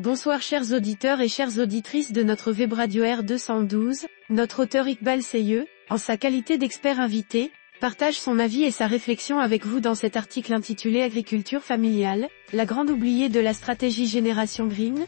Bonsoir chers auditeurs et chères auditrices de notre web radio R212, notre auteur Iqbal Seyeux, en sa qualité d'expert invité, partage son avis et sa réflexion avec vous dans cet article intitulé Agriculture familiale, la grande oubliée de la stratégie Génération Green.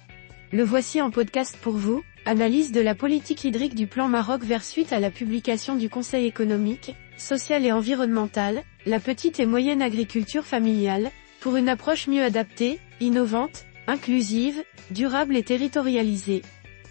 Le voici en podcast pour vous, analyse de la politique hydrique du plan Maroc vers suite à la publication du Conseil économique, social et environnemental, la petite et moyenne agriculture familiale, pour une approche mieux adaptée, innovante, inclusive, durable et territorialisée.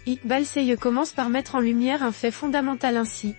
Iqbal Seyeux commence par mettre en lumière un fait fondamental ainsi.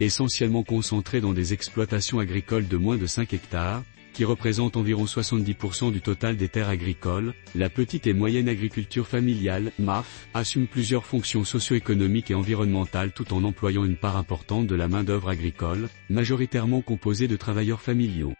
Essentiellement concentré dans des exploitations agricoles de moins de 5 hectares, qui représentent environ 70% du total des terres agricoles, la petite et moyenne agriculture familiale, MAF, assume plusieurs fonctions socio-économiques et environnementales tout en employant une part importante de la main-d'œuvre agricole, majoritairement composée de travailleurs familiaux.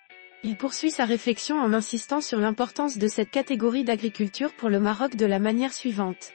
Il poursuit sa réflexion en insistant sur l'importance de cette catégorie d'agriculture pour le Maroc de la manière suivante.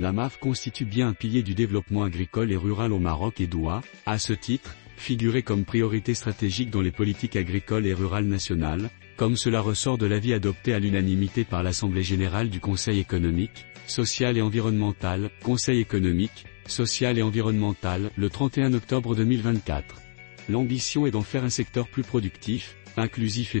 La MAF constitue bien un pilier du développement agricole et rural au Maroc et doit, à ce titre, figurer comme priorité stratégique dans les politiques agricoles et rurales nationales, comme cela ressort de l'avis adopté à l'unanimité par l'Assemblée générale du Conseil économique, social et environnemental, Conseil économique, social et environnemental, le 31 octobre 2024. L'ambition est d'en faire un secteur plus productif, inclusif et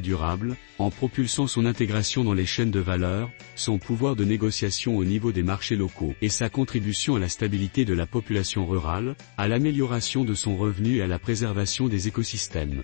durable, en propulsant son intégration dans les chaînes de valeur, son pouvoir de négociation au niveau des marchés locaux et sa contribution à la stabilité de la population rurale, à l'amélioration de son revenu et à la préservation des écosystèmes.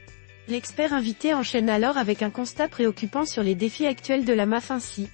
L'expert invité enchaîne alors avec un constat préoccupant sur les défis actuels de la MAF ainsi.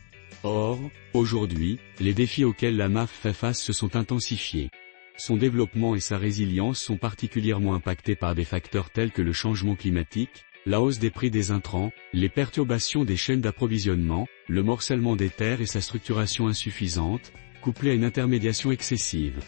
Or, aujourd'hui, les défis auxquels la MAF fait face se sont intensifiés. Son développement et sa résilience sont particulièrement impactés par des facteurs tels que le changement climatique, la hausse des prix des intrants, les perturbations des chaînes d'approvisionnement, le morcellement des terres et sa structuration insuffisante, couplée à une intermédiation excessive.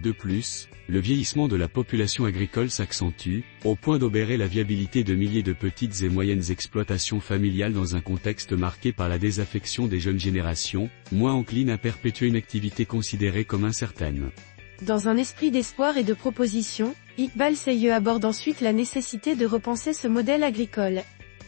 De plus, le vieillissement de la population agricole s'accentue, au point d'obérer la viabilité de milliers de petites et moyennes exploitations familiales dans un contexte marqué par la désaffection des jeunes générations, moins enclines à perpétuer une activité considérée comme incertaine. Dans un esprit d'espoir et de proposition, Iqbal Seyeux aborde ensuite la nécessité de repenser ce modèle agricole.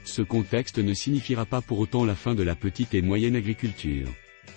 Ce contexte ne signifiera pas pour autant la fin de la petite et moyenne agriculture.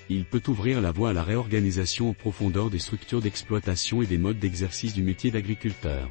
Il peut ouvrir la voie à la réorganisation en profondeur des structures d'exploitation et des modes d'exercice du métier d'agriculteur.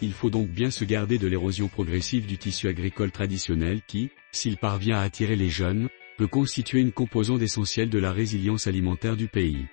Il faut donc bien se garder de l'érosion progressive du tissu agricole traditionnel qui, s'il parvient à attirer les jeunes, peut constituer une composante essentielle de la résilience alimentaire du pays.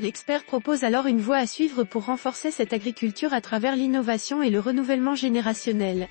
L'expert propose alors une voie à suivre pour renforcer cette agriculture à travers l'innovation et le renouvellement générationnel.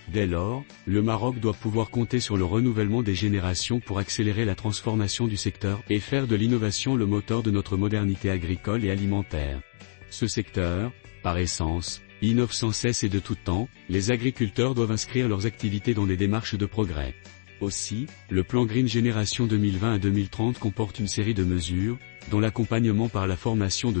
Dès lors, le Maroc doit pouvoir compter sur le renouvellement des générations pour accélérer la transformation du secteur et faire de l'innovation le moteur de notre modernité agricole et alimentaire. Ce secteur, par essence, innove sans cesse et de tout temps, les agriculteurs doivent inscrire leurs activités dans des démarches de progrès. Aussi, le plan Green Génération 2020 à 2030 comporte une série de mesures, dont l'accompagnement par la formation de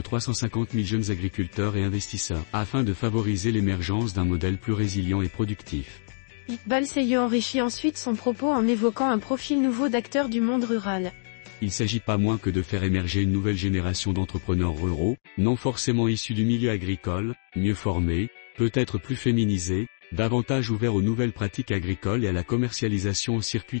350 000 jeunes agriculteurs et investisseurs, afin de favoriser l'émergence d'un modèle plus résilient et productif. Iqbal Seyeux enrichit ensuite son propos en évoquant un profil nouveau d'acteurs du monde rural. Il s'agit pas moins que de faire émerger une nouvelle génération d'entrepreneurs ruraux, non forcément issus du milieu agricole, mieux formés, peut-être plus féminisés, davantage ouverts aux nouvelles pratiques agricoles et à la commercialisation au circuit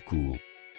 court.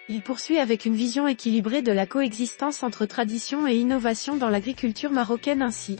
Il poursuit avec une vision équilibrée de la coexistence entre tradition et innovation dans l'agriculture marocaine ainsi.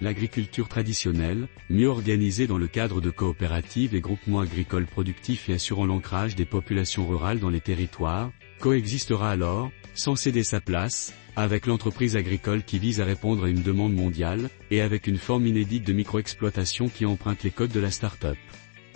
L'agriculture traditionnelle, mieux organisée dans le cadre de coopératives et groupements agricoles productifs et assurant l'ancrage des populations rurales dans les territoires, coexistera alors, sans céder sa place, avec l'entreprise agricole qui vise à répondre à une demande mondiale, et avec une forme inédite de micro-exploitation qui emprunte les codes de la start-up.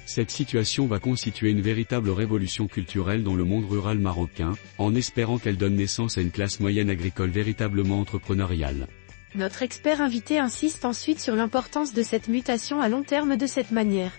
Cette situation va constituer une véritable révolution culturelle dans le monde rural marocain, en espérant qu'elle donne naissance à une classe moyenne agricole véritablement entrepreneuriale. Notre expert invité insiste ensuite sur l'importance de cette mutation à long terme de cette manière.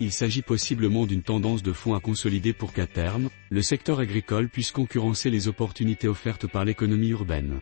Il s'agit possiblement d'une tendance de fond à consolider pour qu'à terme, le secteur agricole puisse concurrencer les opportunités offertes par l'économie urbaine.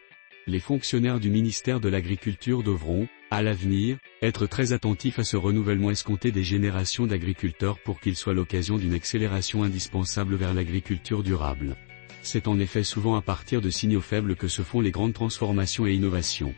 Les fonctionnaires du ministère de l'Agriculture devront, à l'avenir, être très attentifs à ce renouvellement escompté des générations d'agriculteurs pour qu'il soit l'occasion d'une accélération indispensable vers l'agriculture durable. C'est en effet souvent à partir de signaux faibles que se font les grandes transformations et innovations.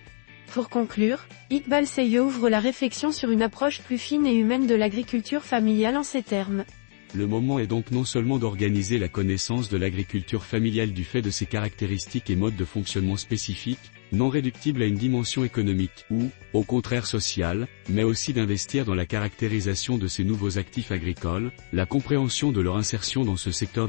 Pour conclure, Iqbal Seyeux ouvre la réflexion sur une approche plus fine et humaine de l'agriculture familiale en ces termes. Le moment est donc non seulement d'organiser la connaissance de l'agriculture familiale du fait de ses caractéristiques et modes de fonctionnement spécifiques, non réductible à une dimension économique ou, au contraire sociale, mais aussi d'investir dans la caractérisation de ces nouveaux actifs agricoles, la compréhension de leur insertion dans ce secteur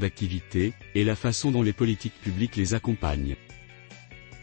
d'activité, et la façon dont les politiques publiques les accompagnent.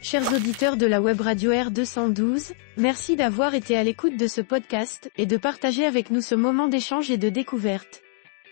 Chers auditeurs de la web radio R212, merci d'avoir été à l'écoute de ce podcast, et de partager avec nous ce moment d'échange et de découverte.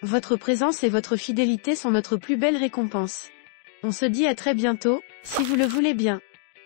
Votre présence et votre fidélité sont notre plus belle récompense. On se dit à très bientôt, si vous le voulez bien.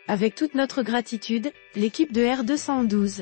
Avec toute notre gratitude, l'équipe de R212.